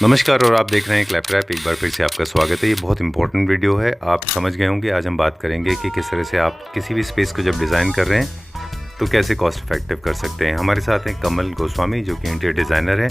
नमस्कार और आप देख रहे हैं क्लैपट्रैप। एक बार फिर से आपका स्वागत है। ये बहुत इंपॉर्टेंट वीडियो है। आप समझ गए होंगे आज हम बात करेंगे कि किस तरह से आप किसी भी स्पेस को जब डिज़ाइन कर रहे हैं तो कैसे कॉस्ट इफेक्टिव कर सकते हैं। हमारे साथ हैं कमल गोस्वामी जो कि इंटीरियर डिज़ाइनर हैं।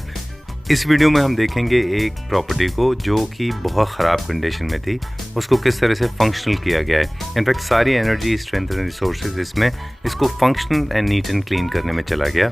इस वीडियो में हम देखेंगे एक प्रॉपर्टी को जो कि बहुत ख़राब कंडीशन में थी, उसको किस तरह से फंक्शनल किया गया है। इनफैक्ट सारी एनर्जी, स्ट्रेंथ एंड रिसोर्सेज इसमें इसको functional and neat and clean करने में चला गया।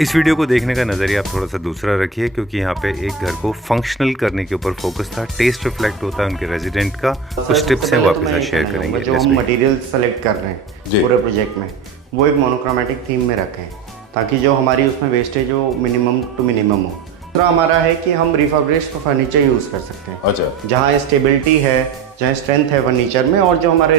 इस वीडियो को देखने का नज़रिया आप थोड़ा सा दूसरा रखिए, क्योंकि यहाँ पे एक घर को फंक्शनल करने के ऊपर फोकस था। टेस्ट रिफ्लेक्ट होता है उनके रेजिडेंट का। कुछ टिप्स हैं वो आपके साथ शेयर करेंगे। जो हम मटेरियल सेलेक्ट कर रहे हैं पूरे प्रोजेक्ट में, वो एक मोनोक्रोमेटिक थीम में रखें ताकि जो हमारी उसमें वेस्टेज हो मिनिमम टू मिनिमम हो। दूसरा हमारा है कि हम रिफर्बिश्ड फर्नीचर यूज़ कर सकते हैं। अच्छा। जहाँ स्टेबिलिटी है, जहाँ स्ट्रेंथ है फर्नीचर में, और जो हमारे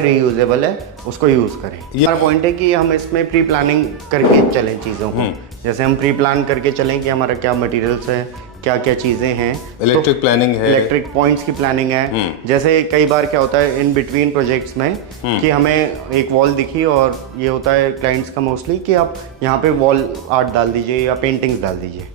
रीयूजेबल है उसको यूज़ करें। हमारा पॉइंट है कि हम इसमें प्री प्लानिंग करके चलें चीज़ों को। जैसे हम प्री प्लान करके चलें कि हमारा क्या मटेरियल्स है, क्या क्या चीज़ें हैं। इलेक्ट्रिक प्लानिंग है, इलेक्ट्रिक पॉइंट्स की प्लानिंग है। जैसे कई बार क्या होता है इन बिटवीन प्रोजेक्ट्स में कि हमें एक वॉल दिखी, और ये होता है क्लाइंट्स का मोस्टली कि आप यहाँ पे वॉल आर्ट डाल दीजिए या पेंटिंग्स डाल दीजिए।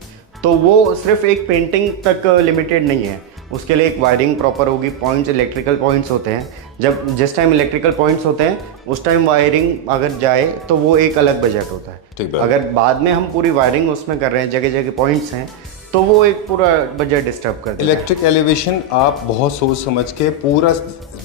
तो वो सिर्फ एक पेंटिंग तक लिमिटेड नहीं है, उसके लिए एक वायरिंग प्रॉपर होगी। पॉइंट्स, इलेक्ट्रिकल पॉइंट्स होते हैं। जब जिस टाइम इलेक्ट्रिकल पॉइंट्स होते हैं उस टाइम वायरिंग अगर जाए तो वो एक अलग बजट होता है। अगर बाद में हम पूरी वायरिंग उसमें कर रहे हैं, जगह जगह पॉइंट्स हैं, तो वो एक पूरा बजट डिस्टर्ब कर देता है। इलेक्ट्रिक एलिवेशन आप बहुत सोच समझ के पूरा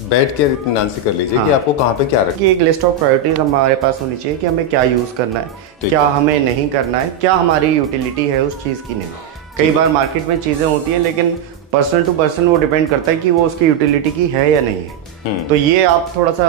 बैठ के इत्मीनान से कर लीजिए कि आपको कहाँ पे क्या रखना है। एक लिस्ट ऑफ प्रायोरिटीज हमारे पास होनी चाहिए कि हमें क्या यूज़ करना है, क्या हमें नहीं करना है, क्या हमारी यूटिलिटी है उस चीज़ की। नहीं, कई बार मार्केट में चीज़ें होती हैं लेकिन पर्सन टू पर्सन वो डिपेंड करता है कि वो उसकी यूटिलिटी की है या नहीं है। तो ये आप थोड़ा सा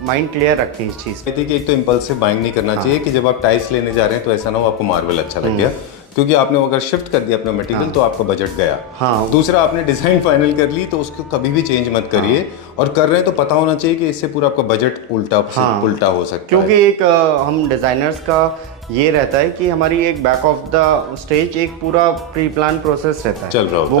माइंड क्लियर रखें इस चीज़ पे। कि एक तो इम्पल्सिव बाइंग नहीं करना चाहिए कि जब आप टाइल्स लेने जा रहे हैं तो ऐसा ना हो आपको मार्बल अच्छा लग गया, क्योंकि आपने अगर शिफ्ट कर दिया अपना मटेरियल तो आपका बजट गया। दूसरा, आपने डिजाइन फाइनल कर ली तो उसको कभी भी चेंज मत करिए, और कर रहे हैं तो पता होना चाहिए कि इससे पूरा आपका बजट उल्टा हो सकता है। क्योंकि एक हम डिजाइनर्स का ये रहता है कि हमारी एक बैक ऑफ द स्टेज एक पूरा प्री प्लान प्रोसेस रहता है, चल रहा होता है,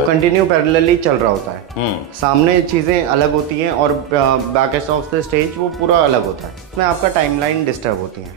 वो कंटिन्यू पैरेलली चल रहा होता है। सामने चीज़ें अलग होती हैं और बैक ऑफ द स्टेज वो पूरा अलग होता है। उसमें आपका टाइमलाइन डिस्टर्ब होती है।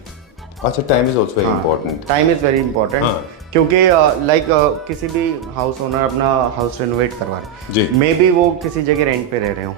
अच्छा, time is also very important. Time is very important, क्योंकि लाइक किसी भी हाउस ओनर अपना हाउस रेनोवेट करवा रहे, मे बी वो किसी जगह रेंट पे रह रहे हो,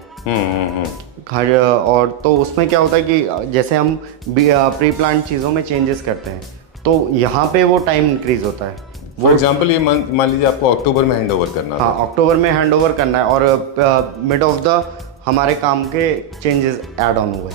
और तो उसमें क्या होता है कि जैसे हम प्री प्लान चीज़ों में चेंजेस करते हैं तो यहाँ पे वो टाइम इंक्रीज होता है। फॉर एग्जाम्पल ये मान लीजिए आपको अक्टूबर में हैंड ओवर करना है। हाँ, अक्टूबर में हैंड ओवर करना है और मिड ऑफ द हमारे काम के चेंजेस ऐड ऑन हुए।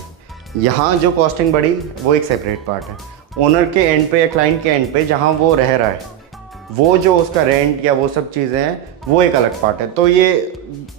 यहाँ जो कॉस्टिंग बढ़ी वो एक सेपरेट पार्ट है। ओनर के एंड पे या क्लाइंट के एंड पे जहाँ वो रह रहा है, वो जो उसका रेंट या वो सब चीज़ें हैं वो एक अलग पार्ट है। तो ये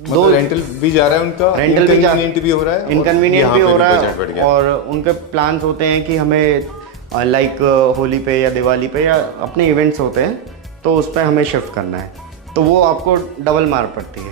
दो रेंटल भी जा रहा है, उनका रेंटल भी हो रहा है, इनकन्वीनियंट भी हो रहा है, और उनके प्लान्स होते हैं कि हमें लाइक होली पे या दिवाली पे या अपने इवेंट्स होते हैं तो उस पर हमें शिफ्ट करना है, तो वो आपको डबल मार पड़ती है।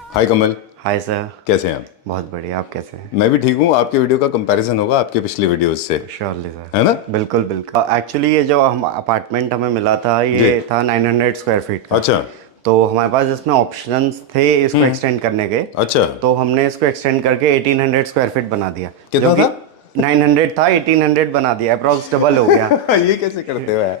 हाय कमल। हाय सर, कैसे हैं आप? बहुत बढ़िया, आप कैसे हैं? मैं भी ठीक हूँ। आपके वीडियो का कंपैरिजन होगा आपके पिछले वीडियोस से। श्योरली सर, है ना? बिल्कुल बिल्कुल। एक्चुअली ये जो हम अपार्टमेंट हमें मिला था ये था 900 स्क्वायर फीट का। अच्छा। तो हमारे पास इसमें ऑप्शंस थे इसको एक्सटेंड करने के। अच्छा। तो हमने इसको एक्सटेंड करके 1800 स्क्वायर फीट बना दिया। कितना था? 900 था, 1800 बना दिया, अप्रॉक्स डबल हो गया। ये कैसे करते हो यार?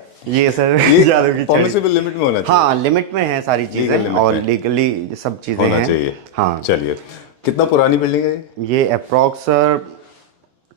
ये सर जादू की पॉसिबल लिमिट में होना चाहिए। हाँ, लिमिट में है सारी चीजें और लीगली सब चीजें होना हैं। चाहिए। हाँ, चलिए, कितना पुरानी बिल्डिंग है ये अप्रॉक्स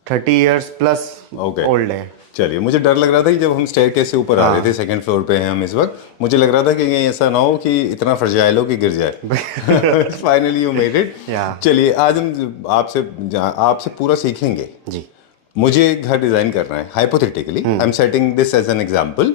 30 इयर्स प्लस ओल्ड है। चलिए, मुझे डर लग रहा था कि जब हम स्टेयरकेस से ऊपर आ रहे थे, सेकंड फ्लोर पे हैं हम इस वक्त, मुझे लग रहा था कि कहीं ऐसा ना हो कि इतना फ्रजाइल हो कि गिर जाए। Finally you made it. चलिए, आज हम आपसे पूरा सीखेंगे जी। मुझे घर डिजाइन करना है, hypothetically I am setting this as an example.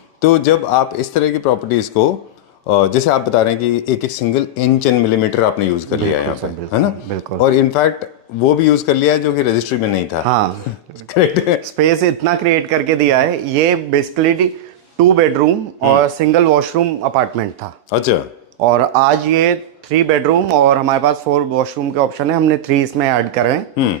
तो जब आप इस तरह की प्रॉपर्टीज को, जैसे आप बता रहे हैं कि एक सिंगल इंच एंड मिलीमीटर आपने यूज कर लिया है यहाँ पे, है ना? बिल्कुल। और इनफैक्ट वो भी यूज कर लिया है जो कि रजिस्ट्री में नहीं था। हाँ, करेक्ट। स्पेस इतना क्रिएट करके दिया है। ये बेसिकली 2 बेडरूम और सिंगल वॉशरूम अपार्टमेंट था। अच्छा। और आज ये 3 बेडरूम और हमारे पास 4 वॉशरूम के ऑप्शन है, हमने 3 इसमें ऐड करे हैं।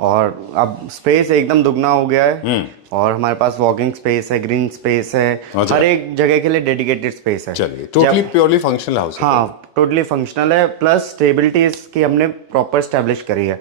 और अब स्पेस एकदम दुगना हो गया है, और हमारे पास वॉकिंग स्पेस है, ग्रीन स्पेस है, हर एक जगह के लिए डेडिकेटेड स्पेस है। चलिए, टोटली प्योरली फंक्शनल हाउस है। हाँ, टोटली फंक्शनल है, प्लस स्टेबिलिटी इसकी हमने प्रॉपर स्टैब्लिश करी है।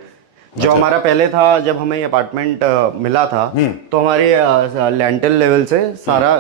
जो हमारा पहले था, जब हमें ये अपार्टमेंट मिला था, तो हमारे लैंटल लेवल से सारा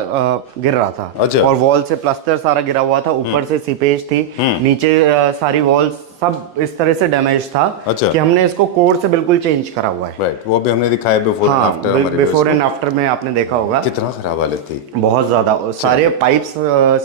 गिर रहा था। अच्छा। और वॉल से प्लास्टर सारा गिरा हुआ था, ऊपर से सीपेज थी, नीचे सारी वॉल्स सब इस तरह से डैमेज था। अच्छा। कि हमने इसको कोड से बिल्कुल चेंज करा हुआ है। राइट, वो भी हमने दिखाया बिफोर एंड आफ्टर। हमारे बिफोर एंड आफ्टर में आपने देखा होगा कितना खराब हालत थी, बहुत ज्यादा। सारे पाइप्स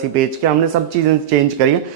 सीपेज के हमने सब चीजें चेंज करी है।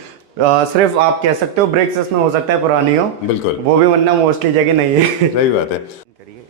सिर्फ आप कह सकते हो ब्रिक्स इसमें हो सकता है पुरानी हो, बिल्कुल, वो भी, वरना मोस्टली जगह नहीं है। सही बात है।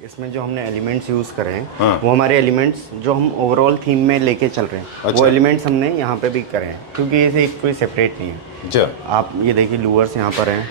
इसमें जो हमने एलिमेंट्स यूज करे हैं, वो हमारे एलिमेंट्स जो हम ओवरऑल थीम में लेके चल रहे हैं, अच्छा। वो एलिमेंट्स हमने यहाँ पे भी करे हैं, क्योंकि इसे कोई सेपरेट नहीं है। अच्छा, आप ये देखिए लूवर्स यहाँ पर हैं,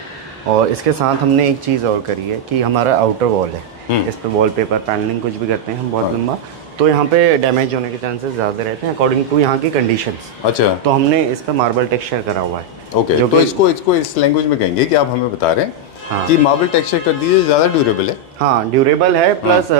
और इसके साथ हमने एक चीज़ और करी है कि हमारा आउटर वॉल है, इस पे वॉल पेपर पैनलिंग कुछ भी करते हैं हम बहुत लंबा, तो यहाँ पे डैमेज होने के चांसेस ज़्यादा रहते हैं अकॉर्डिंग टू यहाँ की कंडीशंस। अच्छा, तो हमने इस पे मार्बल टेक्सचर करा हुआ है। ओके, तो इसको इस लैंग्वेज में कहेंगे कि आप हमें बता रहे हैं कि मार्बल टेक्सचर कर दीजिए, ज़्यादा ड्यूरेबल है। हाँ, ड्यूरेबल है, प्लस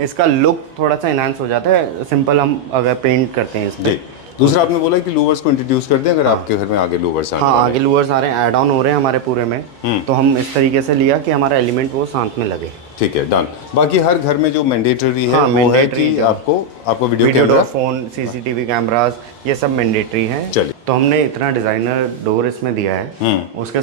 इसका लुक थोड़ा सा इनहांस हो जाता है, सिंपल हम अगर पेंट करते हैं इस पे। दूसरा आपने बोला कि लूवर्स को इंट्रोड्यूस कर दें अगर आपके घर में आगे लूवर्स आ रहे हैं। हाँ, आगे लूवर्स आ रहे हैं, ऐड ऑन हो रहे हैं हमारे पूरे में, तो हम इस तरीके से लिया कि हमारा एलिमेंट वो साथ में लगे। ठीक है, डन। बाकी हर घर में जो मैंडेटरी है वो है कि आपको video camera, phone, CCTV cameras, ये सब मैंडेटरी हैं। चलिए, तो हमने इतना डिजाइनर डोर इसमें दिया है, उसके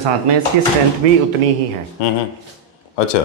साथ में इसकी स्ट्रेंथ भी उतनी ही है। अच्छा,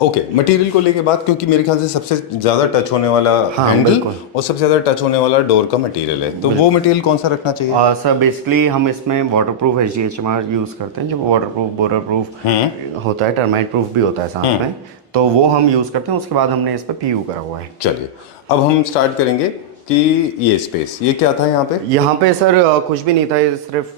ओके। मटेरियल को लेके बात, क्योंकि मेरे ख्याल से सबसे ज्यादा टच होने वाला हैंडल और सबसे ज्यादा टच होने वाला डोर का मटेरियल है, तो वो मटेरियल कौन सा रखना चाहिए? सर बेसिकली हम इसमें वाटरप्रूफ HDHMR यूज करते हैं, जो वाटरप्रूफ, बोरर प्रूफ होता है, टर्माइट प्रूफ भी होता है साथ में, तो वो हम यूज करते हैं। उसके बाद हमने इस पर PU करा हुआ है। चलिए, अब हम स्टार्ट करेंगे कि ये स्पेस, ये क्या था यहाँ पे? यहाँ पे सर कुछ भी नहीं था, ये सिर्फ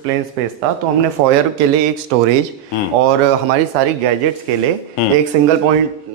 प्लेन स्पेस था। तो हमने फॉयर के लिए एक स्टोरेज और हमारी सारी गैजेट्स के लिए एक सिंगल पॉइंट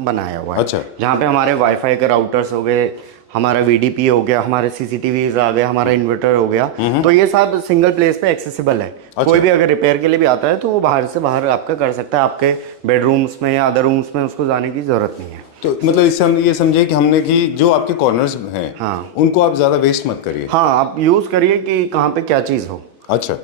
बनाया हुआ है। अच्छा। जहाँ पे हमारे वाईफाई के राउटर्स हो गए, हमारा VDP हो गया, हमारे CCTVs आ गए, हमारा इन्वर्टर हो गया, तो ये सब सिंगल प्लेस पे एक्सेसिबल है। अच्छा। कोई भी अगर रिपेयर के लिए भी आता है तो वो बाहर से बाहर आपका कर सकता है, आपके बेडरूम्स में या अदर रूम्स में उसको जाने की जरूरत नहीं है। तो मतलब इससे हम ये समझे कि हमने कि जो आपके कॉर्नर्स हैं, हाँ, उनको आप ज्यादा वेस्ट मत करिए। हाँ, आप यूज करिए कि कहाँ पे क्या चीज हो। अच्छा,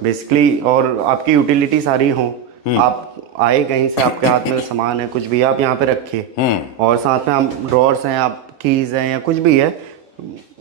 बेसिकली, और आपकी यूटिलिटी सारी हो। आप आए कहीं से, आपके हाथ में सामान है, कुछ भी आप यहाँ पे रखिए, और साथ में आप ड्रॉर्स हैं, आप कीज हैं या कुछ भी है,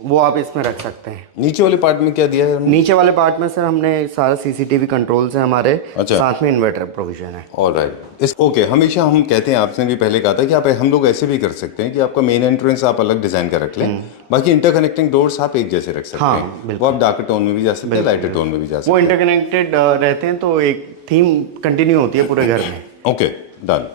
वो आप इसमें रख सकते हैं। नीचे वाले पार्ट में क्या दिया है हमने? नीचे वाले पार्ट में सर हमने सारा CCTV कंट्रोल्स है हमारे। अच्छा। साथ में इन्वर्टर प्रोविजन है। Alright, okay. हमेशा हम कहते हैं, आपने भी पहले कहा था कि आप, हम लोग ऐसे भी कर सकते हैं कि आपका मेन एंट्रेंस आप अलग डिजाइन का रख लें, बाकी इंटरकनेक्टिंग डोर्स आप एक जैसे रख सकते हैं। वो आप डार्क टोन में भी जा सकते हैं, लाइटर टोन में भी जा सकते हैं। वो इंटरकनेक्टेड रहते हैं, तो एक थीम कंटिन्यू होती है पूरे घर में। Okay, done.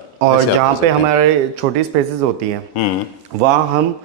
और जहाँ पे हमारे छोटी स्पेसेस होती हैं, वहाँ हम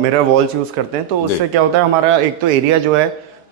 मिरर वॉल्स यूज करते हैं। तो उससे क्या होता है, हमारा एक तो एरिया जो है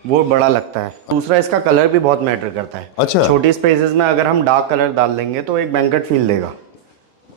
वो बड़ा लगता है, दूसरा इसका कलर भी बहुत मैटर करता है। अच्छा। छोटी स्पेसेस में अगर हम डार्क कलर डाल देंगे तो एक बैंकेट फील देगा।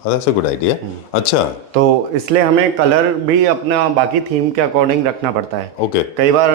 That's a good idea. अच्छा, तो इसलिए हमें कलर भी अपना बाकी थीम के अकॉर्डिंग रखना पड़ता है। ओके। कई बार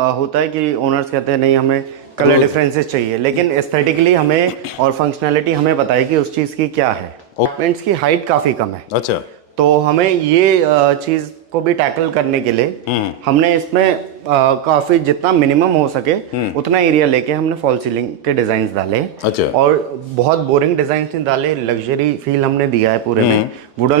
होता है कि ओनर्स कहते हैं नहीं हमें कलर डिफरेंसेस चाहिए, लेकिन एस्थेटिकली हमें और फंक्शनैलिटी हमें पता है कि उस चीज़ की क्या है। अपार्टमेंट्स की हाइट काफ़ी कम है। अच्छा। तो हमें ये चीज़ को भी टैकल करने के लिए हमने इसमें काफी जितना मिनिमम हो सके उतना एरिया लेके हमने फॉल सीलिंग के डिजाइन डाले। अच्छा। और बहुत बोरिंग डिजाइन नहीं डाले, लग्जरी फील हमने दिया है पूरे में। वुडन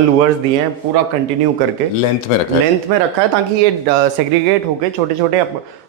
लूवर्स दिए हैं पूरा कंटिन्यू करके, लेंथ में रखा है ताकि ये सेग्रीगेट होके छोटे छोटे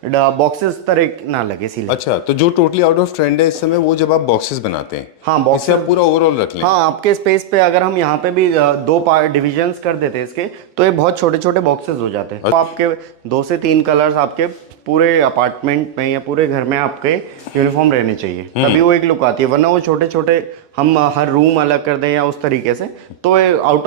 बॉक्सेस तरह ना लगे सीलिंग। अच्छा, तो जो टोटली आउट ऑफ ट्रेंड है इस समय वो जब आप बॉक्सेस बनाते हैं, हाँ बॉक्स आप पूरा ओवरऑल रख लें। हाँ, आपके स्पेस पे अगर हम यहाँ पे भी दो पार्ट डिविजन्स कर देते इसके, तो ये बहुत छोटे छोटे बॉक्सेस हो जाते हैं। तो आपके 2 से 3 कलर्स आपके पूरे अपार्टमेंट में या पूरे घर में आपके यूनिफॉर्म रहने चाहिए, तभी वो एक लुक आती है। वरना वो छोटे छोटे हम हर रूम अलग कर दें या उस तरीके से, तो ये आउट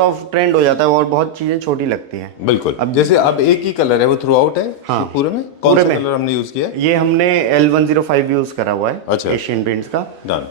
ऑफ ट्रेंड हो जाता है और बहुत चीजें छोटी लगती हैं। बिल्कुल। अब जैसे अब एक ही कलर है वो थ्रू आउट है। हाँ, पूरे में कौन सा कलर हमने यूज किया? ये हमने L105 यूज करा हुआ है। अच्छा। एशियन पेंट्स का। Done.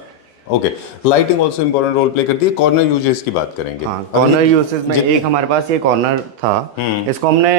Okay, lighting also important role play करती है। कॉर्नर यूजेस की बात करेंगे। हाँ, कॉर्नर यूजेस में एक हमारे पास ये कॉर्नर था, इसको हमने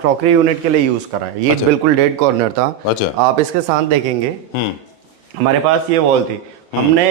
क्रॉकरी यूनिट के लिए यूज करा है। ये बिल्कुल डेड कॉर्नर था। अच्छा। आप इसके साथ देखेंगे हमारे पास ये वॉल थी, हमने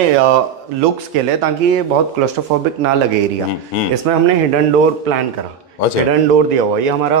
लुक्स के लिए, ताकि ये बहुत क्लोस्ट्रोफोबिक ना लगे एरिया, इसमें हमने हिडन डोर प्लान करा। अच्छा। हिडन डोर दिया हुआ, ये हमारा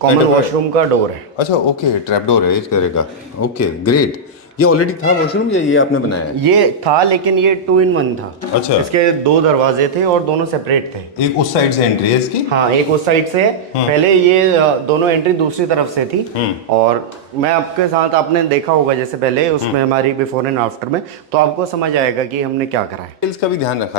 कॉमन वॉशरूम का डोर है। अच्छा, ओके, ट्रैप डोर है इस तरह का। Okay, great. ये ऑलरेडी था वॉशरूम या ये आपने बनाया है? ये था, लेकिन ये 2 in 1 था। अच्छा। इसके 2 दरवाजे थे और दोनों सेपरेट थे। एक उस साइड से एंट्री है इसकी? हाँ, एक उस साइड से है। पहले ये दोनों एंट्री दूसरी तरफ से थी। और मैं आपके साथ, आपने देखा होगा जैसे पहले उसमें हमारी बिफोर एंड आफ्टर में, तो आपको समझ आएगा कि हमने क्या करा है। इसका भी ध्यान रखा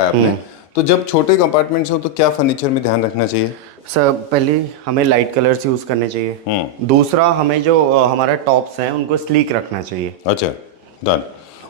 है आपने। तो जब छोटे कंपार्टमेंट्स हो तो क्या फर्नीचर में ध्यान रखना चाहिए? सर, पहले हमें लाइट कलर्स यूज़ करने चाहिए। दूसरा, हमें जो हमारा टॉप्स हैं उनको स्लीक रखना चाहिए। अच्छा, डन।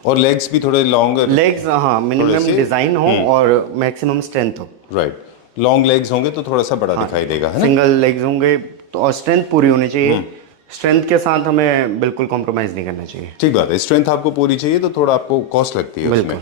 और लेग्स भी थोड़े लॉन्ग लेग्स, हाँ, मिनिमम डिज़ाइन हो और मैक्सिमम स्ट्रेंथ हो। राइट। लॉन्ग लेग्स होंगे तो थोड़ा सा बड़ा दिखाई देगा, है ना? सिंगल लेग्स होंगे तो, और स्ट्रेंथ पूरी होनी चाहिए। स्ट्रेंथ के साथ हमें बिल्कुल कॉम्प्रोमाइज़ नहीं करना चाहिए। ठीक बात है, स्ट्रेंथ आपको पूरी चाहिए तो थोड़ा आपको कॉस्ट लगती है उसमें।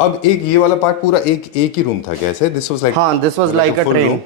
अब एक ये वाला पार्ट पूरा एक ही रूम था कैसे? दिस वाज लाइक, हाँ, this was like a train.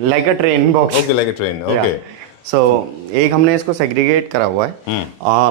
Like a train box. Okay, like a train, okay. So एक हमने इसको सेग्रीगेट करा हुआ है।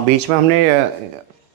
बीच में हमने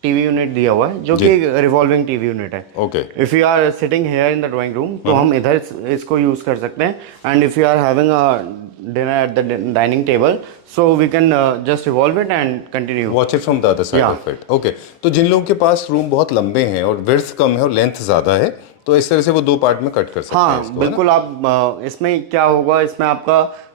टीवी यूनिट दिया हुआ है, जो कि रिवॉल्विंग टीवी यूनिट है। Okay. If you are sitting here in the drawing room, तो हम इधर इसको यूज कर सकते हैं। And if you are having a dinner at the dining table, so we can just revolve it and continue watch it from the other side of it. Okay. तो जिन लोगों के पास रूम बहुत लंबे हैं और विड्थ कम है और लेंथ ज्यादा है, तो इस तरह से वो 2 पार्ट में कट कर सकते हैं इसको, बिल्कुल। आप इसमें क्या होगा, इसमें आपका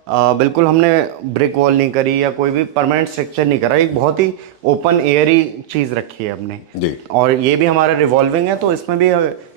बिल्कुल हमने ब्रिक वॉल नहीं करी या कोई भी परमानेंट स्ट्रक्चर नहीं करा। एक बहुत ही ओपन एयरी चीज़ रखी है हमने जी। और ये भी हमारा रिवॉल्विंग है, तो इसमें भी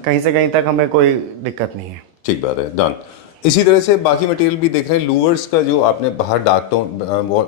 कहीं से कहीं तक हमें कोई दिक्कत नहीं है। ठीक बात है, डन। इसी तरह से बाकी मटेरियल भी देख रहे हैं। लूवर्स का जो आपने बाहर dark tone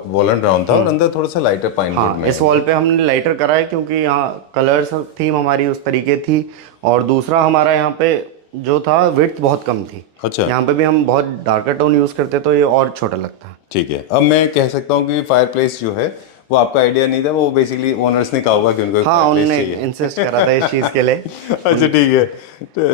wall and brown था और अंदर थोड़ा सा लाइटर पाइन वुड में। इस वॉल पे हमने लाइटर करा है क्योंकि यहाँ कलर्स थीम हमारी उस तरीके थी। और दूसरा, हमारा यहाँ पे जो था विड्थ बहुत कम थी। अच्छा। यहाँ पे भी हम बहुत डार्कर टोन यूज करते तो ये और छोटा लगता। ठीक है। अब मैं कह सकता हूँ कि फायरप्लेस जो है वो आपका आइडिया नहीं था, वो बेसिकली ओनर्स ने कहा होगा कि उनको हाँ, उन्होंने इंसिस्ट करा था इस चीज़ के लिए। अच्छा, ठीक है,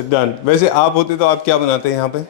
डन। वैसे आप होते तो आप क्या बनाते हैं यहाँ पे?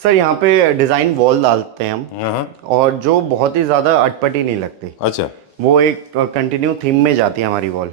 सर, यहाँ पे डिज़ाइन वॉल डालते हैं हम, और जो बहुत ही ज़्यादा अटपटी नहीं लगती। अच्छा। वो एक कंटिन्यू थीम में जाती है हमारी वॉल।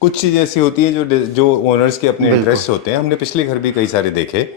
कुछ चीज़ें ऐसी होती हैं जो ओनर्स के अपने इंटरेस्ट होते हैं। हमने पिछले घर भी कई सारे देखे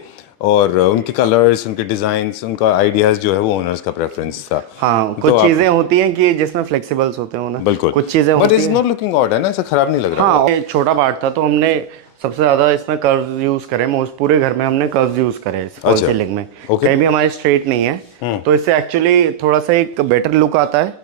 और उनके कलर्स, उनके डिजाइन्स, उनका आइडियाज जो है वो ओनर्स का प्रेफरेंस था। हाँ, कुछ चीजें होती हैं कि जिसमें फ्लेक्सिबल्स होते हैं ना। बिल्कुल। कुछ चीजें but it's not looking odd, है ना? ऐसा खराब नहीं लग रहा। हाँ, ये छोटा पार्ट था तो हमने सबसे ज्यादा इसमें कर्व्स यूज करे। मोस्ट पूरे घर में हमने कर्व्स यूज करे इस फॉल सीलिंग में। कहीं भी हमारे स्ट्रेट नहीं है, तो इससे एक्चुअली थोड़ा सा एक बेटर लुक आता है।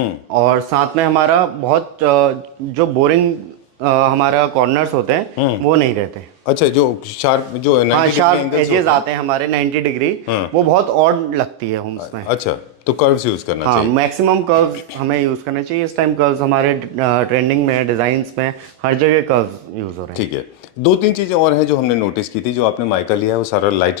और साथ में हमारा बहुत जो बोरिंग हमारा कॉर्नर्स होते हैं वो नहीं रहते। अच्छा, जो शार्प, जो 90 शार्प एजेस आते हैं हमारे 90 डिग्री, वो बहुत ऑड लगती है होम्स में। अच्छा, तो कर्व्स यूज करना चाहिए। मैक्सिमम कर्व्स हमें यूज करना चाहिए इस टाइम। कर्व्स हमारे ट्रेंडिंग में, डिजाइन्स में, हर जगह कर्व्स यूज हो रहे हैं। ठीक है। 2-3 चीजें और हैं जो हमने नोटिस की थी। जो आपने माइका लिया है वो सारा लाइट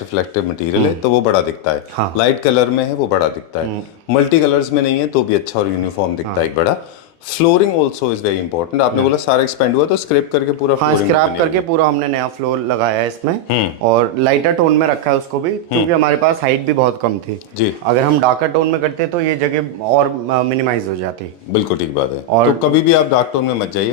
रिफ्लेक्टिव मटेरियल है, तो वो बड़ा दिखता है। हाँ। लाइट कलर में है वो बड़ा दिखता है। मल्टी कलर्स में नहीं है तो भी अच्छा और यूनिफॉर्म दिखता है एक बड़ा। Flooring also is very important. आपने बोला सारा एक्सपेंड हुआ, तो स्क्रैप करके पूरा फ्लोरिंग स्क्रैप करके पूरा हमने नया फ्लोर लगाया है इसमें। और लाइटर टोन में रखा है उसको भी, क्योंकि हमारे पास हाइट भी बहुत कम थी जी। अगर हम डार्कर टोन में करते तो ये जगह और मिनिमाइज हो जाती। बिल्कुल ठीक बात है। और तो कभी भी आप डार्क टोन में मत जाइए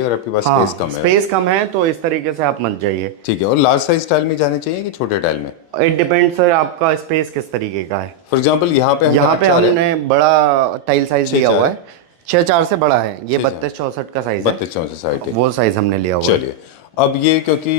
अगर आपके पास स्पेस कम है। स्पेस कम है तो इस तरीके से आप मत जाइए। ठीक है। और लार्ज साइज स्टाइल में जाने चाहिए कि छोटे टाइल में? इट डिपेंड्स सर, आपका स्पेस किस तरीके का है। फॉर एग्जाम्पल यहाँ पे हमने बड़ा टाइल साइज लिया हुआ है। 6-4 से बड़ा है ये, 32-64 का साइज है। 32-64 साइज है, वो साइज हमने लिया हुआ है। चलिए, अब ये क्योंकि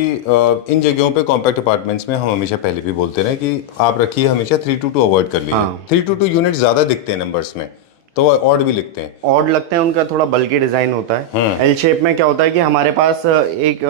इन जगहों पे कॉम्पैक्ट अपार्टमेंट्स में हम हमेशा पहले भी बोलते रहे कि आप रखिए हमेशा 3-2 अवॉइड कर लीजिए। 3-2 यूनिट ज्यादा दिखते हैं नंबर्स में, तो ऑड भी लिखते हैं। ऑड लगते हैं, उनका थोड़ा बल्कि डिजाइन होता है। एल शेप में क्या होता है कि हमारे पास एक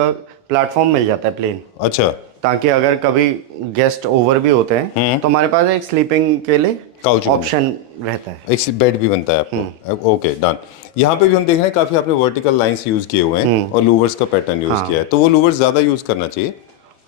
प्लेटफॉर्म मिल जाता है प्लेन। अच्छा। ताकि अगर कभी गेस्ट ओवर भी होते हैं तो हमारे पास एक स्लीपिंग के लिए ऑप्शन रहता है। एक बेड भी बनता है आपको। Okay, done. यहाँ पे भी हम देख रहे हैं काफी आपने वर्टिकल लाइंस यूज किए हुए हैं और लूवर्स का पैटर्न यूज किया है, तो वो लूवर्स ज्यादा यूज करना चाहिए।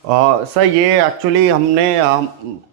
सर, ये एक्चुअली हमने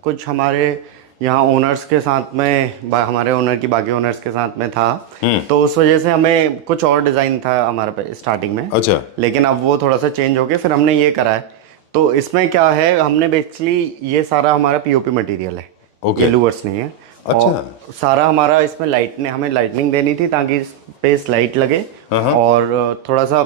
कुछ हमारे यहाँ ओनर्स के साथ में, हमारे ओनर की बाकी ओनर्स के साथ में था, तो उस वजह से हमें कुछ और डिजाइन था हमारे पे स्टार्टिंग में। अच्छा। लेकिन अब वो थोड़ा सा चेंज हो गया, फिर हमने ये करा है। तो इसमें क्या है, हमने बेसिकली ये सारा हमारा पीओपी मटेरियल है। ओके। ये लूवर्स नहीं है। अच्छा। और सारा हमारा इसमें हमें लाइटनिंग देनी थी ताकि स्पेस लाइट लगे। और थोड़ा सा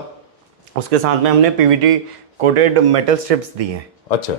उसके साथ में हमने पीवीटी कोटेड मेटल स्ट्रिप्स दी हैं। अच्छा।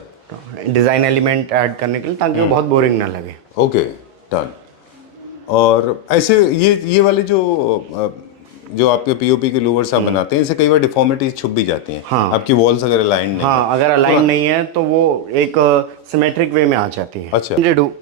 डिजाइन एलिमेंट ऐड करने के लिए, ताकि वो बहुत बोरिंग ना लगे। Okay, done. और ऐसे ये वाले जो जो आपके पीओपी के लूवर्स आप बनाते हैं, इससे कई बार डिफॉर्मिटीज छुप भी जाती हैं। हाँ। आपकी वॉल्स अगर अलाइन नहीं हाँ, अगर अलाइन नहीं है तो वो एक सिमेट्रिक वे में आ जाती है। अच्छा।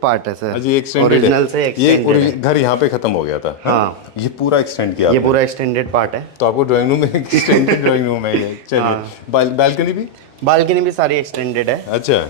पार्ट है सर, ये एक्सटेंडेड ओरिजिनल से है, एक्सटेंडेड ये घर यहाँ पे खत्म हो गया था। हाँ, ये पूरा एक्सटेंड किया ये आपने। पूरा एक्सटेंडेड पार्ट है। तो आपको ड्राइंग रूम में एक्सटेंडेड ड्राइंग रूम है ये। चलिए, बालकनी भी? बालकनी भी सारी एक्सटेंडेड है। अच्छा,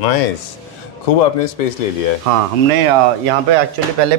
नाइस, खूब आपने स्पेस ले लिया है। हाँ, हमने यहाँ पे एक्चुअली पहले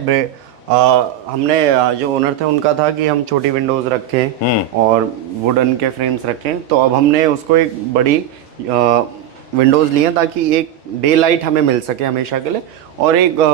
हमने जो ओनर थे उनका था कि हम छोटी विंडोज रखें और वुडन के फ्रेम्स रखें, तो अब हमने उसको एक बड़ी विंडोज ली हैं ताकि एक डे लाइट हमें मिल सके हमेशा के लिए और एक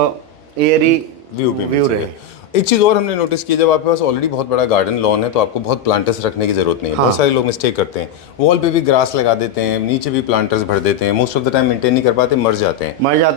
एयरी व्यू रहे। एक चीज़ और हमने नोटिस की, जब आपके पास ऑलरेडी बहुत बड़ा गार्डन लॉन है तो आपको बहुत प्लांटर्स रखने की जरूरत नहीं है। बहुत सारे लोग मिस्टेक करते हैं, वॉल पे भी ग्रास लगा देते हैं, नीचे भी प्लांटर्स भर देते हैं, most of the time maintain नहीं कर पाते, मर जाते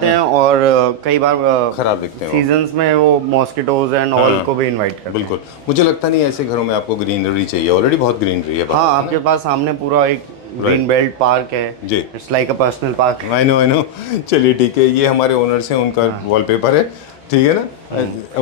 हैं और कई बार खराब दिखते हैं। सीजन्स में वो मॉस्किटोज एंड ऑल को भी इनवाइट करते हैं। बिल्कुल, मुझे लगता नहीं ऐसे घरों में आपको ग्रीनरी चाहिए, ऑलरेडी बहुत ग्रीनरी है। हाँ, आपके पास सामने पूरा एक ग्रीन बेल्ट पार्क है जी, it's like a personal park. I know. चलिए ठीक है, ये हमारे ओनर्स हैं, उनका वॉलपेपर है, ठीक है ना।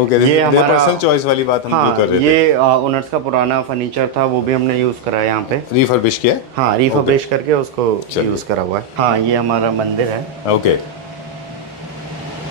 ओके, ये हमारा पर्सनल चॉइस वाली बात हम जो कर रहे थे। ये ओनर्स का पुराना फर्नीचर था, वो भी हमने यूज करा है यहाँ पे, रिफर्बिश किया है। हाँ, रिफर्बिश करके उसको यूज करा हुआ है। हाँ, ये हमारा मंदिर है। ओके,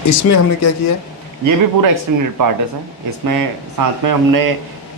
इसमें हमने क्या किया है? ये भी पूरा एक्सटेंडेड पार्ट है सर। इसमें साथ में हमने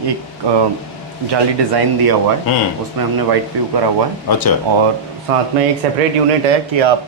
एक जाली डिजाइन दिया हुआ है, उसमें हमने वाइट व्यू करा हुआ है। अच्छा। और साथ में एक सेपरेट यूनिट है कि आप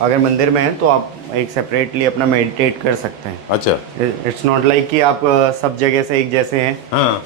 अगर मंदिर में हैं तो आप एक सेपरेटली अपना मेडिटेट कर सकते हैं। अच्छा, इट्स नॉट लाइक कि आप सब जगह से एक जैसे हैं। हाँ,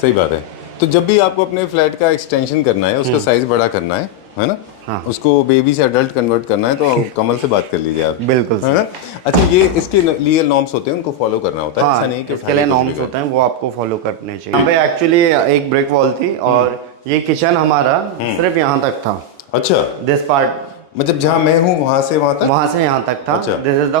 सही बात है। तो जब भी आपको अपने फ्लैट का एक्सटेंशन करना है, उसका साइज बड़ा करना है ना, हाँ, उसको बेबी से अडल्ट कन्वर्ट करना है, तो कमल से बात कर लीजिए आप। बिल्कुल है ना। अच्छा, ये इसके लीगल नॉर्म्स होते हैं, उनको फॉलो करना होता है। हाँ, ऐसा नहीं कि इसके लिए नॉर्म्स होते हैं, वो आपको फॉलो करने चाहिए। यहाँ पे एक्चुअली एक ब्रिक वॉल थी और ये किचन हमारा सिर्फ यहाँ तक था। अच्छा, दिस पार्ट मतलब जहाँ मैं हूँ वहाँ से वहाँ तक? वहाँ से यहाँ तक था। अच्छा। This is the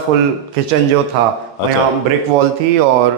full kitchen जो था। अच्छा। यहाँ ब्रिक वॉल थी और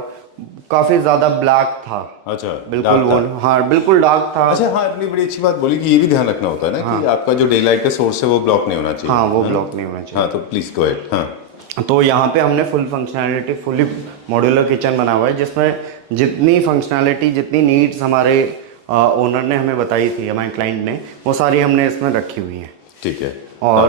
काफी ज्यादा ब्लैक था। अच्छा, बिल्कुल वो, हाँ, बिल्कुल डार्क था। अच्छा, हाँ, अपनी बड़ी अच्छी बात बोली कि ये भी ध्यान रखना होता है ना कि आपका जो डे लाइट का सोर्स है वो ब्लॉक नहीं होना चाहिए। हाँ, वो ब्लॉक नहीं होना चाहिए। हाँ, तो प्लीज गो अहेड। हाँ, तो यहाँ पे हमने full functionality, fully modular kitchen बना हुआ है, जिसमें जितनी फंक्शनैलिटी, जितनी नीड्स हमारे ओनर ने हमें बताई थी, हमारे क्लाइंट ने, वो सारी हमने इसमें रखी हुई हैं। ठीक है। और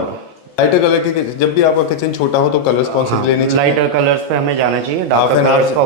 लाइटर कलर के, जब भी आपका किचन छोटा हो तो कलर्स कौन से लेने चाहिए? लाइटर कलर्स पे हमें जाना चाहिए, डार्कर कलर्स को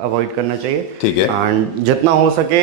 अवॉइड करना चाहिए। ठीक है। एंड जितना हो सके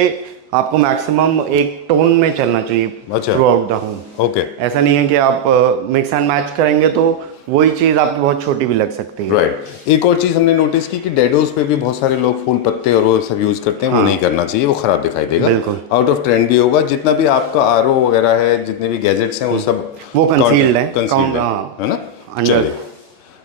आपको मैक्सिमम एक टोन में चलना चाहिए अच्छा, through out the home. Okay, ऐसा नहीं है कि आप मिक्स एंड मैच करेंगे तो वही चीज आपकी बहुत छोटी भी लग सकती है। राइट। एक और चीज हमने नोटिस की कि डेडोज पे भी बहुत सारे लोग फूल पत्ते और वो सब यूज करते हैं, वो नहीं करना चाहिए, वो खराब दिखाई देगा, बिल्कुल आउट ऑफ ट्रेंड भी होगा। जितना भी आपका आरओ वगैरह है, जितने भी गैजेट्स हैं, वो सब वो कंसील्ड है, है ना। चलिए,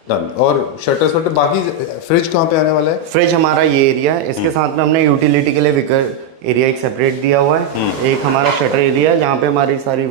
डन। और शटर्स वटर, बाकी फ्रिज कहाँ पे आने वाला है? फ्रिज हमारा ये एरिया है, इसके साथ में हमने यूटिलिटी के लिए विकर एरिया एक सेपरेट दिया हुआ है। एक हमारा शटर एरिया है जहाँ पे हमारी सारी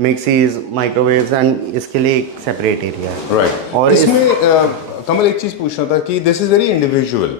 मिक्सीज, माइक्रोवेव्स एंड इसके लिए एक सेपरेट एरिया है। राइट। और इसमें कमल एक चीज पूछना था कि दिस इज वेरी इंडिविजुअल,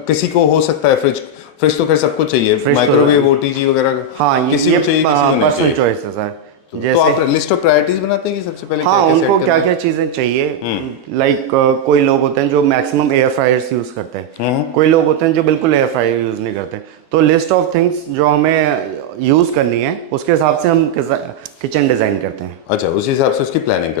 किसी को हो सकता है फ्रिज तो खैर सबको चाहिए, माइक्रोवेव, ओटीजी वगैरह, हाँ, किसी को चाहिए, किसी को नहीं पर्सनल चाहिए। चॉइस है सर। तो आप लिस्ट ऑफ प्रायोरिटीज बनाते हैं कि सबसे पहले हाँ, क्या उनको क्या क्या चीज़ें चाहिए। लाइक कोई लोग होते हैं जो मैक्सिमम एयर फ्रायर्स यूज़ करते हैं, कोई लोग होते हैं जो बिल्कुल एयर फ्रायर यूज़ नहीं करते। तो लिस्ट ऑफ थिंग्स जो हमें यूज़ करनी है उसके हिसाब से हम किचन डिज़ाइन करते हैं। अच्छा, उसी हिसाब से उसकी प्लानिंग करते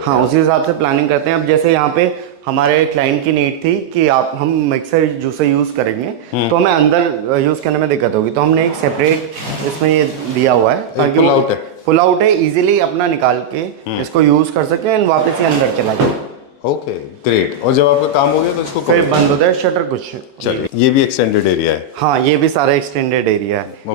हैं। हाँ, उसी हिसाब से प्लानिंग करते हैं। अब जैसे यहाँ पे हमारे क्लाइंट की नीड थी कि हम मिक्सर जूसर यूज़ करेंगे तो हमें अंदर यूज़ करने में दिक्कत होगी, तो हमने एक सेपरेट इसमें ये दिया हुआ है ताकि पुल आउट है, पुल आउट है, इजीली अपना निकाल के इसको यूज़ कर सके एंड वापस ही अंदर चला जाए। Okay, great. और जब आपका काम हो गया तो इसको फिर बंद होता है शटर कुछ। चलिए, ये भी एक्सटेंडेड एरिया है। हाँ, ये भी सारा एक्सटेंडेड एरिया है।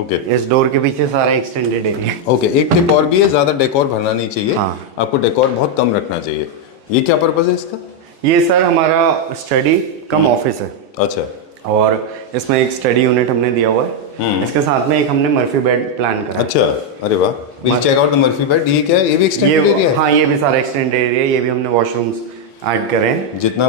ओके, इस डोर के पीछे सारा एक्सटेंडेड एरिया है। ओके। एक टिप और भी है, ज्यादा डेकोर भरना नहीं चाहिए। हाँ। आपको डेकोर बहुत कम रखना चाहिए। ये क्या पर्पज है इसका? ये सर हमारा स्टडी कम ऑफिस है। अच्छा। और इसमें एक स्टडी यूनिट हमने दिया हुआ है, इसके साथ में एक हमने मर्फी बेड प्लान करा। अच्छा, अरे वाह, will check out the Murphy bed. ये क्या है? ये भी एक्सटेंडेड एरिया है? हाँ, ये भी सारा एक्सटेंडेड एरिया है। ये भी हमने वॉशरूम्स ऐड करे हैं। जितना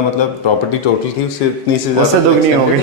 मतलब प्रॉपर्टी टोटल थी उससे इतनी से उससे दुगनी हो गई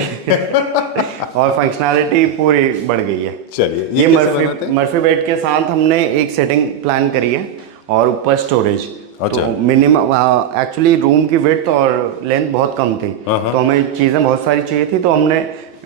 और फंक्शनैलिटी पूरी बढ़ गई है। चलिए, ये मर्फी बेड के साथ हमने एक सेटिंग प्लान करी है और ऊपर स्टोरेज। अच्छा। तो मिनिमम एक्चुअली रूम की विड्थ और लेंथ बहुत कम थी, तो हमें चीज़ें बहुत सारी चाहिए थी, तो हमने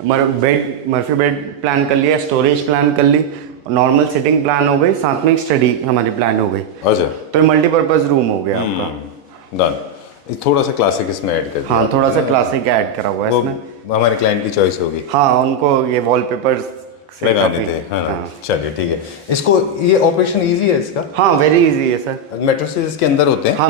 मर्फी बेड प्लान कर लिया, स्टोरेज प्लान कर ली, नॉर्मल सिटिंग प्लान हो गई, साथ में एक स्टडी हमारी प्लान हो गई। अच्छा, तो ये मल्टीपर्पज रूम हो गया आपका। डन। थोड़ा सा क्लासिक इसमें ऐड कर दिया। हाँ, थोड़ा सा क्लासिक ऐड करा हुआ है इसमें। हमारे क्लाइंट की चॉइस होगी। हाँ, उनको ये वॉलपेपर्स लगाने थे। हाँ, चलिए ठीक है। इसको ये ऑपरेशन इजी है इसका? हाँ, वेरी इजी है सर। मैट्रेसेस इसके अंदर होते हैं? हाँ,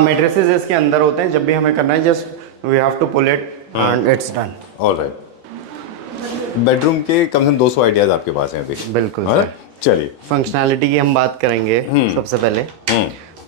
मैट्रेसेस इसके अंदर होते हैं। जब भी हमें करना है just we have to pull it and it's done. Alright. Bedroom के कम से कम 200 आइडियाज आपके पास हैं अभी। बिल्कुल है ना? सर। चलिए, फंक्शनैलिटी की हम बात करेंगे सबसे पहले।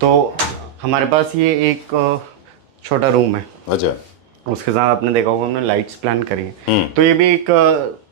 तो हमारे पास ये एक छोटा रूम है। अच्छा, उसके साथ आपने देखा होगा हमने लाइट्स प्लान करी है। तो ये भी एक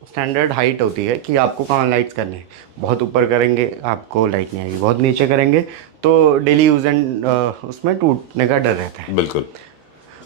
स्टैंडर्ड हाइट होती है कि आपको कहाँ लाइट्स करनी है। बहुत ऊपर करेंगे आपको लाइट नहीं आएगी, बहुत नीचे करेंगे तो डेली यूज एंड उसमें टूटने का डर रहता है। बिल्कुल।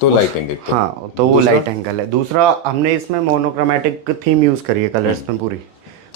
तो लाइटिंग एक हाँ, तो वो लाइट एंगल है। दूसरा, हमने इसमें मोनोक्रोमेटिक थीम यूज़ करी है कलर्स में पूरी।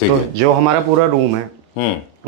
तो जो हमारा पूरा रूम है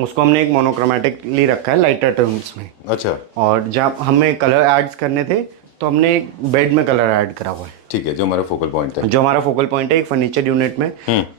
उसको हमने एक मोनोक्रोमेटिकली रखा है लाइटर टोन्स में। अच्छा। और जब हमें कलर ऐड्स करने थे तो हमने एक बेड में कलर ऐड करा हुआ है। ठीक है, जो हमारा फोकल पॉइंट है। जो हमारा फोकल पॉइंट है एक फर्नीचर यूनिट में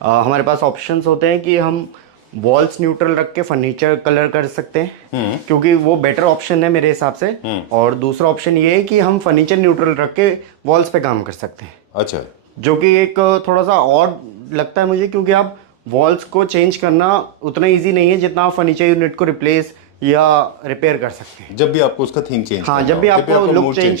हमारे पास ऑप्शंस होते हैं कि हम वॉल्स न्यूट्रल रख के फर्नीचर कलर कर सकते हैं, क्योंकि वो बेटर ऑप्शन है मेरे हिसाब से। और दूसरा ऑप्शन ये है कि हम फर्नीचर न्यूट्रल रख के वॉल्स पे काम कर सकते हैं। अच्छा। जो कि एक थोड़ा सा ऑड लगता है मुझे, क्योंकि आप वॉल्स को चेंज करना उतना इजी नहीं है जितना आप फर्नीचर यूनिट को रिप्लेस या रिपेयर कर सकते हैं। जब भी आपको उसका थीम चेंज हाँ, जब भी आपको लुक चेंज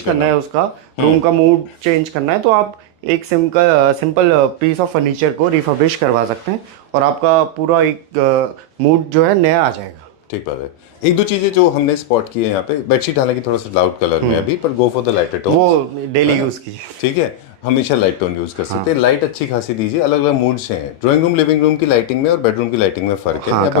करना है, उसका रूम का मूड चेंज करना है, तो आप एक सिंपल पीस ऑफ फर्नीचर को रिफर्बिश करवा सकते हैं और आपका पूरा एक मूड जो है नया आ जाएगा। ठीक बात है। एक दो चीजें जो हमने स्पॉट की है यहाँ पे, बेडशीट हालांकि थोड़ा सा लाउड कलर में है अभी, पर go for the lighter tone. वो डेली यूज कीजिए। ठीक है, हमेशा लाइट टोन यूज कर सकते हैं। लाइट अच्छी खासी दीजिए। अलग अलग मूड से हैं। ड्राइंग रूम लिविंग रूम की लाइटिंग में और बेडरूम की लाइटिंग में फर्क है। यहाँ पे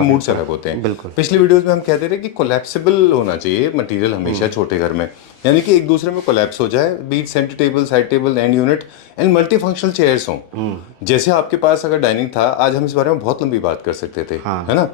मूड अलग होते हैं। बिल्कुल। पिछली वीडियोस में हम कहते थे कि कोलैप्सिबल होना चाहिए मटेरियल हमेशा छोटे घर में, यानी कि एक दूसरे में कोलैप्स हो जाए। बीच centre table, side table, and unit and multi functional chairs हों। जैसे आपके पास अगर डाइनिंग था, आज हम इस बारे में बहुत लंबी बात कर सकते थे, है ना?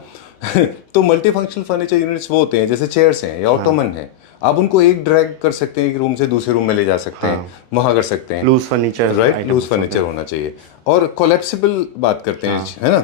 तो मल्टी फंक्शनल फर्नीचर यूनिट्स वो होते हैं जैसे चेयर्स हैं या ऑटोमन है, आप उनको एक ड्रैग कर सकते हैं, एक रूम से दूसरे रूम में ले जा सकते हैं, वहां कर सकते हैं। Loose furniture, right, loose furniture होना चाहिए। और कोलैप्सिबल बात करते हैं, है ना?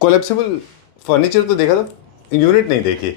कोलैप्सिबल फर्नीचर तो देखा था, यूनिट नहीं देखी।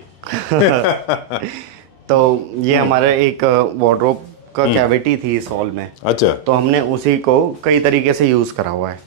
तो ये हमारा एक वार्डरोब का कैविटी थी इस हॉल में। अच्छा। तो हमने उसी को कई तरीके से यूज करा हुआ है।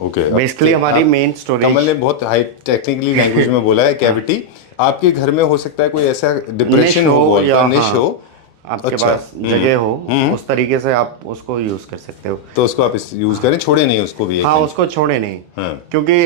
ओके। बेसिकली हमारी मेन स्टोरेज, कमल ने बहुत हाई टेक्निकली लैंग्वेज में बोला है कैविटी। आपके घर में हो सकता है कोई ऐसा डिप्रेशन हो या निश हो, आपके पास जगह हो, उस तरीके से आप उसको यूज कर सकते हो। तो उसको आप यूज करें, छोड़े नहीं उसको भी। हाँ, उसको छोड़े नहीं। क्योंकि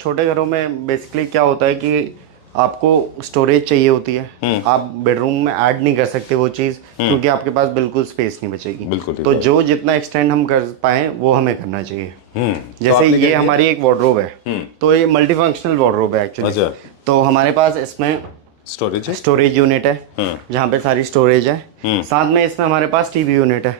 छोटे घरों में बेसिकली क्या होता है कि आपको स्टोरेज चाहिए होती है। आप बेडरूम में ऐड नहीं कर सकते वो चीज़, क्योंकि आपके पास बिल्कुल स्पेस नहीं बचेगी। बिल्कुल। तो जो जितना एक्सटेंड हम कर पाए वो हमें करना चाहिए। जैसे तो ये हमारी एक वार्डरोब है, तो ये मल्टी फंक्शनल वार्डरोब है एक्चुअली। अच्छा। तो हमारे पास इसमें स्टोरेज यूनिट है, जहाँ पे सारी स्टोरेज है। साथ में इसमें हमारे पास टीवी यूनिट है।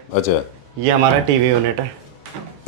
अच्छा। ये हमारा टीवी यूनिट है।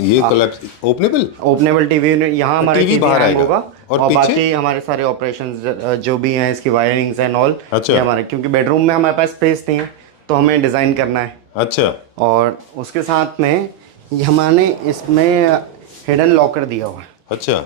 ये कोलैप्स ओपनेबल टीवी यूनिट, यहाँ हमारा टीवी बाहर हैंग होगा और बाकी हमारे सारे ऑपरेशंस जो भी हैं, इसकी वायरिंग्स एंड ऑल, ये हमारे, क्योंकि बेडरूम में हमारे पास स्पेस नहीं है तो हमें डिज़ाइन करना है। अच्छा। और उसके साथ में हमने इसमें हिडन लॉकर दिया हुआ है। अच्छा,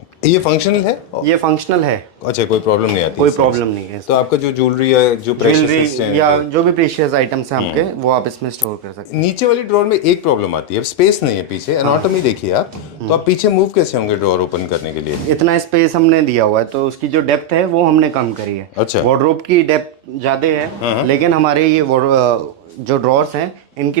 ये फंक्शनल है? ये फंक्शनल है। अच्छा, कोई प्रॉब्लम नहीं आती? कोई प्रॉब्लम नहीं है। तो आपका जो ज्वेलरी या जो प्रेशियस या जो भी प्रीशियस आइटम्स हैं आपके, वो आप इसमें स्टोर कर सकते हैं। नीचे वाली ड्रॉर में एक प्रॉब्लम आती है, स्पेस नहीं है पीछे। एनाटॉमी देखिए आप, तो आप पीछे मूव कैसे होंगे ड्रॉर ओपन करने के लिए? इतना स्पेस हमने दिया हुआ है, तो उसकी जो डेप्थ है वो हमने कम करी है। अच्छा। वार्डरोब की डेप्थ ज्यादा है, लेकिन हमारे ये जो ड्रॉर्स हैं इनकी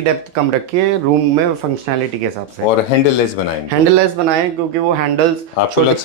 डेप्थ कम रखी है रूम में फंक्शनैलिटी के हिसाब से। और हैंडललेस बनाएंगे? हैंडललेस बनाए, क्योंकि वो हैंडल्स आपको लग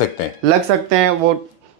सकते हैं। वो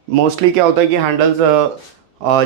मोस्टली क्या होता है कि हैंडल्स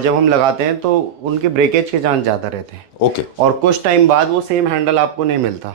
जब हम लगाते हैं तो उनके ब्रेकेज के चांस ज़्यादा रहते हैं। ओके। और कुछ टाइम बाद वो सेम हैंडल आपको नहीं मिलता।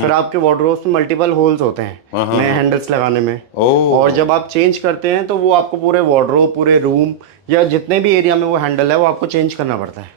फिर आपके वार्डरोब्स में मल्टीपल होल्स होते हैं नए हैंडल्स लगाने में। और जब आप चेंज करते हैं तो वो आपको पूरे वार्डरोब, पूरे रूम या जितने भी एरिया में वो हैंडल है वो आपको चेंज करना पड़ता है।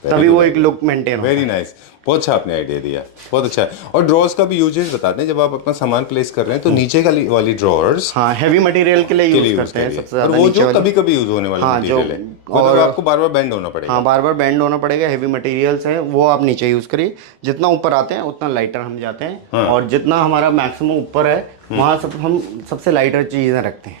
तभी वो एक लुक मेंटेन होता है। वेरी नाइस, बहुत अच्छा आपने आइडिया दिया, बहुत अच्छा है। और ड्रॉर्स का भी यूजेस बताते हैं, जब आप अपना सामान प्लेस कर रहे हैं तो नीचे वाली ड्रॉर्स हाँ, हैवी मटेरियल के लिए यूज करते हैं सबसे और ज्यादा, वो नीचे जो वाली। कभी कभी यूज होने वाला हाँ, मटेरियल है, जो मतलब और आपको बार बार बेंड होना पड़ेगा। हाँ, बार बार बेंड होना पड़ेगा। हैवी मटेरियल्स हैं वो आप नीचे यूज करिए, जितना ऊपर आते हैं उतना लाइटर हम जाते हैं। हाँ। और जितना हमारा मैक्सिमम ऊपर है वहाँ हम सबसे लाइटर चीजें रखते हैं,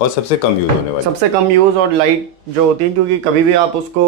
और सबसे कम यूज होने वाली। सबसे कम यूज और लाइट जो होती है, क्योंकि कभी भी आप उसको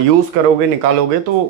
यूज करोगे, निकालोगे तो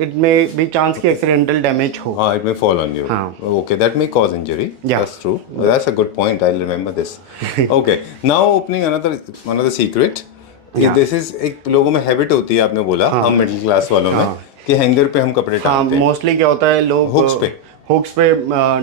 इट में भी चांस की एक्सीडेंटल डैमेज हो। हाँ, it may fall on you. हाँ. Okay, that may cause injury. Yeah. That's true. That's a good point. I'll remember this. Okay, now opening another secret. Yeah. This is एक लोगों में habit होती है, आपने बोला हम मिडिल क्लास वालों में, कि हैंगर पे हम कपड़े हाँ, टांगते हैं। मोस्टली क्या होता है, लोग हुक्स पे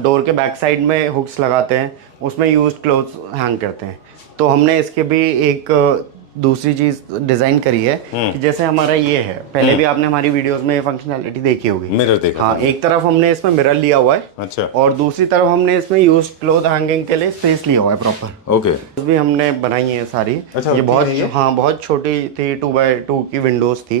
डोर के बैक साइड में हुक्स लगाते हैं, उसमें यूज्ड क्लोथ्स हैंग करते हैं। तो हमने इसके भी एक दूसरी चीज डिजाइन करी है कि जैसे हमारा ये है, पहले भी आपने हमारी वीडियोस में ये फंक्शनैलिटी देखी होगी, मिरर देखा। हाँ, एक तरफ हमने इसमें मिरर लिया हुआ है, अच्छा, और दूसरी तरफ हमने इसमें यूज्ड क्लोथ हैंगिंग के लिए स्पेस लिया हुआ है प्रॉपर। ओके, भी हमने बनाई है सारी। अच्छा, ये बहुत हाँ, बहुत छोटी थी, 2x2 की विंडोज थी,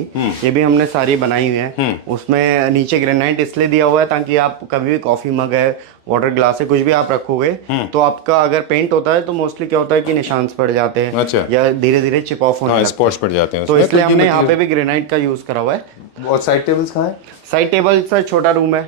ये भी हमने सारी बनाई हुई है। उसमें नीचे ग्रेनाइट इसलिए दिया हुआ है ताकि आप कभी भी कॉफी मग है, वाटर ग्लास है, कुछ भी आप रखोगे तो आपका अगर पेंट होता है तो मोस्टली क्या होता है कि निशान पड़ जाते हैं। अच्छा, या धीरे धीरे चिप ऑफ होने लगते हैं, स्पॉट्स पड़ जाते हैं तो उसमें। इसलिए हमने यहाँ पे भी ग्रेनाइट का यूज करा हुआ है। और साइड टेबल्स कहाँ है? साइड टेबल सर छोटा रूम है,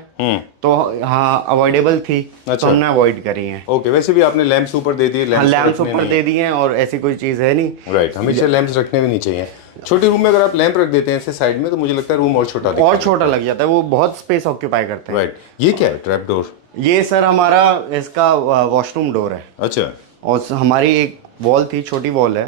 तो हाँ अवॉइडेबल थी, तो हमने अवॉइड करी है। ओके, वैसे भी आपने लैंप्स ऊपर दे दिए, लैंप्स ऊपर दे दिए हैं, और ऐसी कोई चीज है नहीं। राइट, हमेशा लैंप्स रखने भी नहीं चाहिए। छोटे रूम में अगर आप लैंप रख देते हैं ऐसे साइड में, तो मुझे लगता है रूम और छोटा दिखता है, और छोटा लग जाता है, वो बहुत स्पेस ऑक्यूपाई करते हैं। राइट। ये क्या है, ट्रैप डोर? ये सर हमारा इसका वॉशरूम डोर है। अच्छा, और हमारी एक वॉल थी, छोटी वॉल है,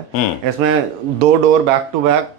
इसमें 2 डोर बैक टू बैक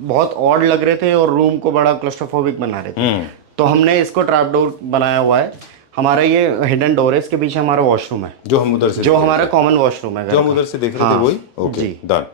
बहुत ऑड लग रहे थे और रूम को बड़ा क्लस्ट्रोफोबिक बना रहे थे, तो हमने इसको ट्रैप डोर बनाया हुआ है। हमारा ये हिडन डोर है, इसके पीछे हमारा वॉशरूम है, जो हम उधर से जो हमारा कॉमन वॉशरूम है, जो हम उधर से देख रहे थे वही। Okay, done.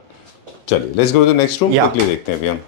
चलिए, let's go to the next room, quickly देखते हैं अभी हम।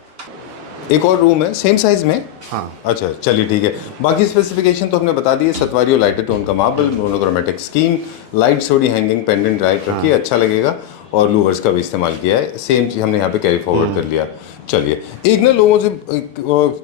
एक और रूम है सेम साइज में। हाँ, अच्छा, चलिए ठीक है। बाकी स्पेसिफिकेशन तो हमने बता दी है। सतवारी और लाइटर टोन का मार्बल, मोनोक्रोमेटिक स्कीम, लाइट सोडी हैंगिंग पेंडेंट लाइट रखी है, अच्छा लगेगा। और लूवर्स का भी इस्तेमाल किया है, सेम चीज हमने यहाँ पे कैरी फॉरवर्ड कर लिया। चलिए, एक ना लोगों से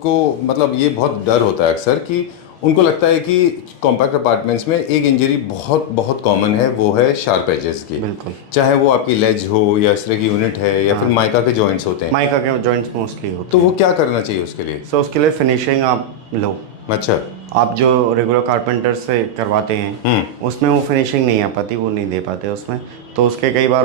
को मतलब ये बहुत डर होता है अक्सर कि उनको लगता है कि कॉम्पैक्ट अपार्टमेंट्स में एक इंजरी बहुत बहुत कॉमन है, वो है शार्प एजेस की। बिल्कुल, चाहे वो आपकी लेज हो या इस तरह की यूनिट है या फिर माइका के जॉइंट्स होते हैं। माइका के जॉइंट्स मोस्टली होते हैं, तो वो क्या करना चाहिए उसके लिए? सो उसके लिए फिनिशिंग आप लो। अच्छा, आप जो रेगुलर कारपेंटर से करवाते हैं उसमें वो फिनिशिंग नहीं आ पाती, वो नहीं दे पाते उसमें, तो उसके कई बार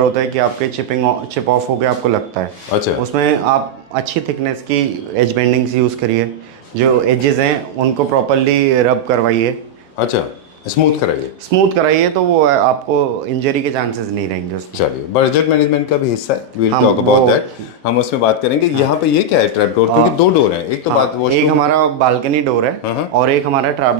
होता है कि आपके चिप ऑफ हो गया, आपको लगता है। अच्छा, उसमें आप अच्छी थिकनेस की एज बेंडिंग्स यूज़ करिए, जो एजेस हैं उनको प्रॉपरली रब करवाइए। अच्छा, स्मूथ कराइए कराइए, तो वो आपको इंजरी के चांसेस नहीं रहेंगे उसमें। चलिए, बजट मैनेजमेंट का भी हिस्सा है, वील टॉक अबाउट दैट, हम उसमें बात करेंगे। यहाँ पे ये क्या है, ट्रैप डोर? क्योंकि 2 डोर हैं, एक तो बात वो एक हमारा बालकनी डोर है और एक हमारा ट्रैप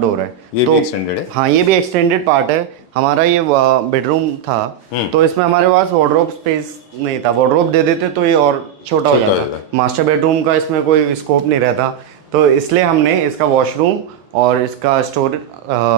डोर है। ये तो भी एक्सटेंडेड है। हाँ, ये भी एक्सटेंडेड पार्ट है। हमारा ये बेडरूम था, तो इसमें हमारे पास वार्डरोब स्पेस नहीं था, वार्डरोब दे देते तो ये और छोटा हो जाता। मास्टर बेडरूम का इसमें कोई स्कोप नहीं रहता, तो इसलिए हमने इसका वॉशरूम और इसका स्टोर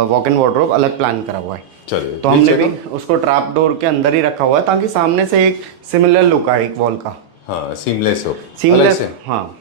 वॉक इन वार्डरोब अलग प्लान करा हुआ है। चलिए, तो हमने भी उसको ट्रैप डोर के अंदर ही रखा हुआ है ताकि सामने से एक सिमिलर लुक आए एक वॉल का। हाँ, सीमलेस हो, सीमलेस। हाँ,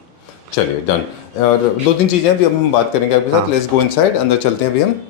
चलिए, डन। और 2-3 चीजें अभी हम बात करेंगे आपके साथ। लेट्स गो इनसाइड, अंदर चलते हैं अभी हम।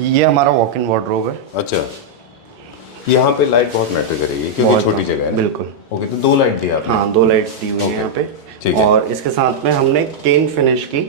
ये हमारा वॉक इन वार्डरोब है। अच्छा, यहाँ पे लाइट बहुत मैटर करेगी क्योंकि छोटी जगह है। बिल्कुल। ओके, तो 2 लाइट दी आपने? हाँ, 2 लाइट्स दी हुई है यहाँ पे। और इसके साथ में हमने केन फिनिश की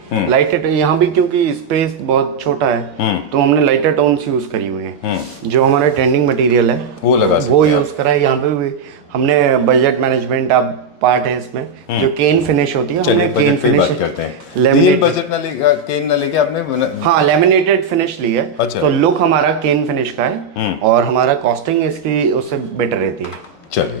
लाइटेड, यहाँ भी क्योंकि स्पेस बहुत छोटा है तो हमने लाइटर टोन्स यूज करी हुई हैं। जो हमारा ट्रेंडिंग मटेरियल है वो यूज करा है। यहाँ पे भी हमने बजट मैनेजमेंट आप पार्ट है इसमें, जो केन फिनिश होती है, हमने केन फिनिश करते हैं। ये बजट ना लेके, केन ना लेके आपने हाँ लेमिनेटेड फिनिश ली है। अच्छा। तो लुक हमारा केन फिनिश का है और हमारा कॉस्टिंग इसकी उससे बेटर रहती है। चलिए,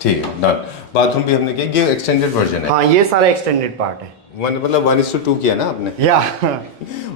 ठीक है, डन। बाथरूम भी हमने किया, ये एक्सटेंडेड वर्जन है। हाँ, ये सारा एक्सटेंडेड पार्ट है। मतलब 1:2 किया ना आपने? या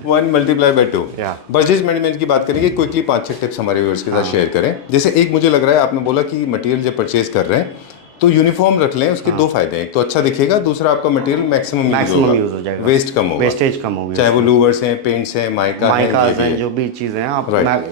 1 × 2। या बजट मैनेजमेंट की बात करेंगे, क्विकली 5-6 टिप्स हमारे व्यूअर्स के साथ शेयर करें। जैसे एक मुझे लग रहा है, आपने बोला कि मटेरियल जब परचेज कर रहे हैं तो यूनिफॉर्म रख लें, उसके 2 फायदे हैं। एक तो अच्छा दिखेगा, दूसरा आपका मटेरियल मैक्सिमम यूज हो जाएगा, वेस्ट कम होगा, वेस्टेज कम होगी। चाहे वो लूवर्स हैं, पेंट्स हैं, माइका हैं, जो भी चीज़ें हैं। आप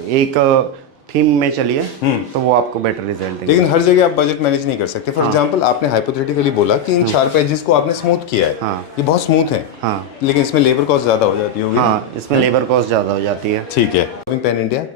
एक थीम में चलिए तो वो आपको बेटर रिजल्ट देगा। लेकिन हर जगह आप बजट मैनेज नहीं कर सकते। फॉर एग्जांपल आपने हाइपोथेटिकली बोला कि इन शार्प एजेस को आपने स्मूथ किया है, ये बहुत स्मूथ है, लेकिन इसमें लेबर कॉस्ट ज़्यादा हो जाती होगी। हाँ, इसमें लेबर कॉस्ट ज़्यादा हो जाती है। ठीक है। Pan India?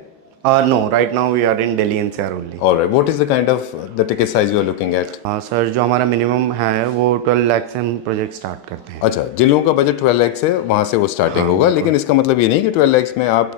No, right now we are in Delhi NCR only. All right. What is the kind of the ticket size you are looking at? Sir जो हमारा मिनिमम है वो 12 लाख से हम प्रोजेक्ट स्टार्ट करते हैं। अच्छा, जिन लोगों का बजट 12 लाख से वहाँ से वो स्टार्टिंग होगा, लेकिन इसका मतलब ये नहीं कि 12 लाख में आप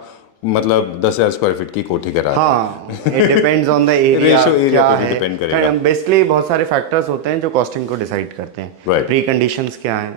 मतलब 10,000 स्क्वायर फीट की कोठी करा रहे हैं। हाँ, it depends on the area क्या पे डिपेंड करेगा। है। बेसिकली बहुत सारे फैक्टर्स होते हैं जो कॉस्टिंग को डिसाइड करते हैं। Right. प्री कंडीशंस क्या है,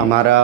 हमारा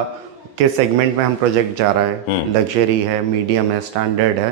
किस सेगमेंट में हम प्रोजेक्ट जा रहा है, लग्जरी है, मीडियम है, स्टैंडर्ड है,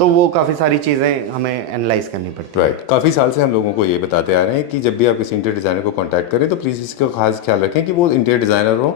तो वो काफ़ी सारी चीज़ें हमें एनालाइज करनी पड़ती है। राइट। काफ़ी साल से हम लोगों को ये बताते आ रहे हैं कि जब भी आप किसी इंटीरियर डिज़ाइनर को कांटेक्ट करें तो प्लीज़ इसका खास ख्याल रखें कि वो इंटीरियर डिज़ाइनर हो,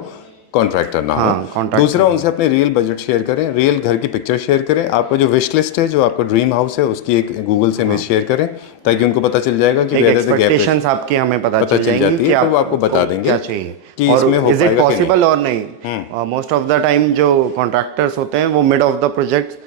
कॉन्ट्रैक्टर ना हो। दूसरा, उनसे अपने रियल बजट शेयर करें, रियल घर की पिक्चर शेयर करें, आपका जो विश लिस्ट है, जो आपका ड्रीम हाउस है, उसकी एक गूगल से इमेज शेयर करें, ताकि उनको पता चल जाएगा कि एक्सपेक्टेशंस आपकी हमें पता चल जाती है, फिर वो आपको बता देंगे क्या चाहिए कि और इसमें हो इज इट पाएगा कि पॉसिबल और नहीं। मोस्ट ऑफ द टाइम जो कॉन्ट्रैक्टर्स होते हैं वो मिड ऑफ द प्रोजेक्ट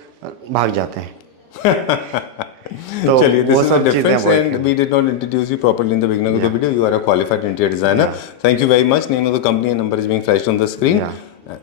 भाग जाते हैं। तो चलिए, this is the difference, and we did not introduce you properly in the beginning of the video. You are a qualified interior designer. Thank you very much. Name of the company and number is being flashed on the screen.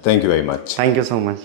Thank you very much. Thank you so much.